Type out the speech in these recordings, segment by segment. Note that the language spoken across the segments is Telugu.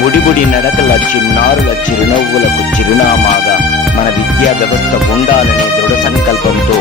బుడిబుడి నడకల చిన్నారుల చిరునవ్వులకు చిరునామాగా మన విద్యా వ్యవస్థ ఉండాలనే దృఢ సంకల్పంతో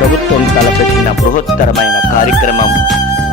ప్రభుత్వం తలపెట్టిన బృహత్తరమైన కార్యక్రమం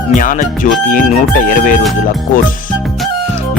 జ్ఞానజ్యోతి 120 రోజుల కోర్సు.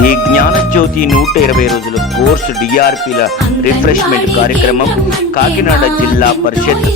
ఈ జ్ఞానజ్యోతి 120 రోజుల కోర్సు డిఆర్పిల రిఫ్రెష్మెంట్ కార్యక్రమం కాకినాడ జిల్లా పరిషత్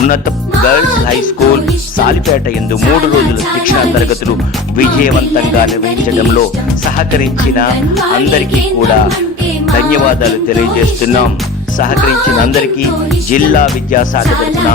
ఉన్నత గర్ల్స్ హై స్కూల్ సాలిపేట యందు 3 రోజుల శిక్షణ తరగతులు విజయవంతంగా నిర్వహించడంలో సహకరించిన అందరికీ కూడా ధన్యవాదాలు తెలియజేస్తున్నాం. సహకరించిన అందరికీ జిల్లా విద్యాశాఖ తరఫున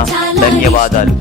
ధన్యవాదాలు.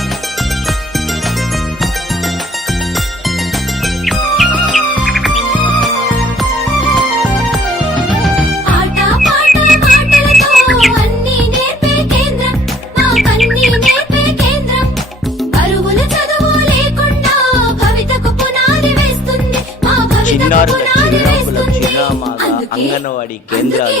చిన్నారుల చిరునవ్వుల చిరునామాగా అంగన్వాడీ కేంద్రాలు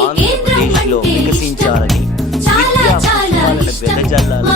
ఆంధ్రప్రదేశ్లో వికసించాలని విద్యా పుష్పాలను వెదజల్లాలని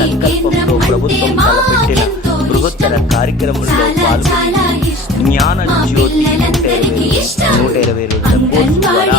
సంకల్పంతో ప్రభుత్వం తలపెట్టిన బృహత్తర కార్యక్రమంలో పాల్గొని జ్ఞానజ్యోతి 120 రోజుల కోర్సు ద్వారా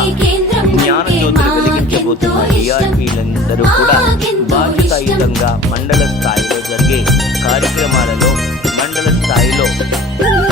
జ్ఞానజ్యోతులు వెలిగించబోతున్న డిఆర్పీలందరూ కూడా బాధ్యతాయుతంగా మండల స్థాయిలో జరిగే కార్యక్రమాలలో మండల స్థాయిలో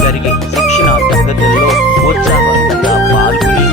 జరిగే శిక్షణ తరగతుల్లో ఉత్సాహవంతంగా పాల్గొని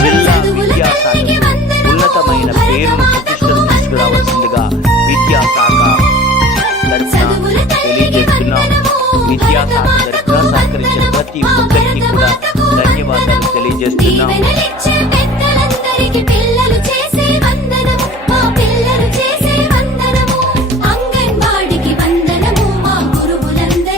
జిల్లా విద్యాశాఖ ఉన్నతమైన పేరును ప్రతిష్టలు తీసుకురావాల్సిందిగా విద్యాశాఖ తరఫున తెలియజేస్తున్నాం. విద్యాశాఖ తరఫున సహకరించిన ప్రతి ఒక్కరికి కూడా ధన్యవాదాలు తెలియజేస్తున్నాం.